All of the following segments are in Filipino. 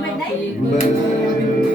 birthday to you.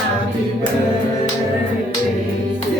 Happy birthday to you.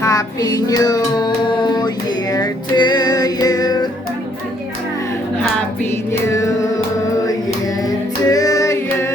Happy New Year to you. Happy New Year to you.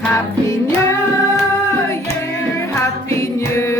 Happy New Year. Happy New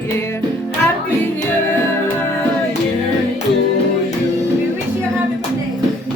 Year. Happy New Year to you.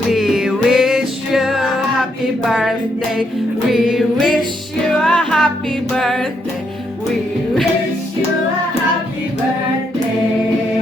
we wish you happy birthday We wish you a happy birthday. We wish you a happy birthday.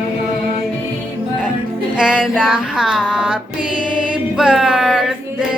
And a happy birthday.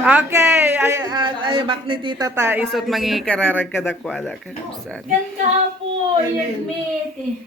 Okay, ay bak ni tita ta isot mangi kararag kadakwada kakapsan. Kan ka po, i-admit,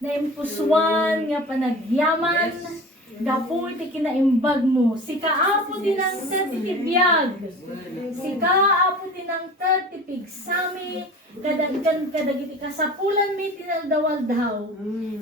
na impuswan, nga panagyaman, gapo iti kinaimbag mo. Si kaapo din ang titibiyag. Si kaapo din ang titipigsami. Kadagiti kasapulan mi tinaldawal daw.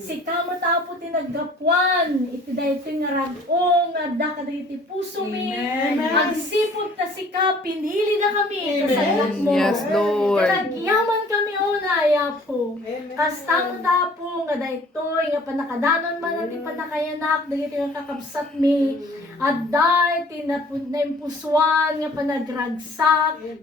Si kamatapo tinaggapuan. Iti dahito nga ragong nga da kadagiti puso mi. Magsipot na si ka, pinili na kami. Kasalat mo. Yes, Lord. Kadagyaman kami unaya po. Kastang tapo nga daytoy nga panakadanon man at panakayanak dagiti nga kakabsat mi. At dahil tinapuswan nga panagragsak,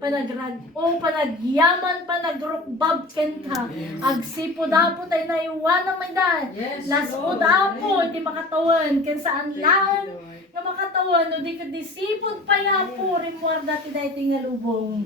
panagragong, panagyaman, panagrukbab ken ka. Agsipo dapo tayo na iwan na may dahil. Lasod dapo, iti makatawan, ken saan lang nga makatawan, no di ka disipod pa yapo, rimwarda ti dahil nga lubong.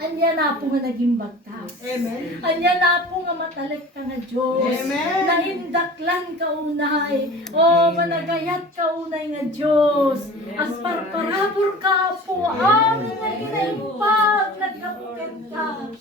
Anya na po nga naging bagtas. Amen. Anya na po nga matalek ka nga Diyos. Amen. Nahindaklan ka unay. O managayat ka unay nga Diyos. As parparabor ka po. Amin na kinaimpag. Nagkapukin ka.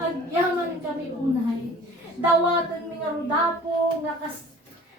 Agyaman kami unay. Dawatan mi nga rudapo nga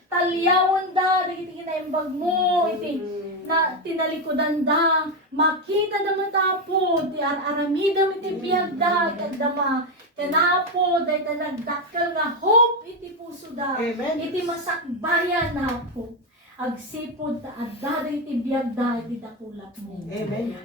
talyawan da. Nagiti kinaimbag mo. Iti na tinalikodan da, makita naman tapo, di aramida iti biyag da, kagdama, kanapo, dahi nagdakkel nga hope iti puso da, iti masakbayan na po. Agsipod ta adda iti biyag da, iti dakulat mo.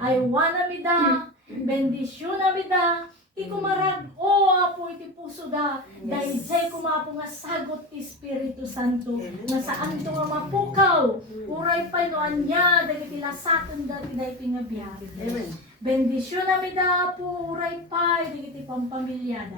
Ay wana mi da, bendisyon na mi da, ti kumarag o apo iti puso da, dahil say kumapo nga sagot ti Espiritu Santo, nga saan to nga mapukaw, uray pa no anya, dahil iti lasaton da, ti dahi nga biyag. Bendisyon na mi da po, uray pa, dahil iti pampamilya da.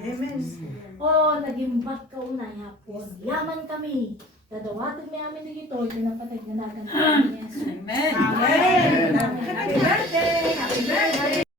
O, nagimbag ka unay apo, yaman kami, dadawatan mi amin dito, ito na patag na nagan. Amen. Amen. Happy birthday. Happy birthday.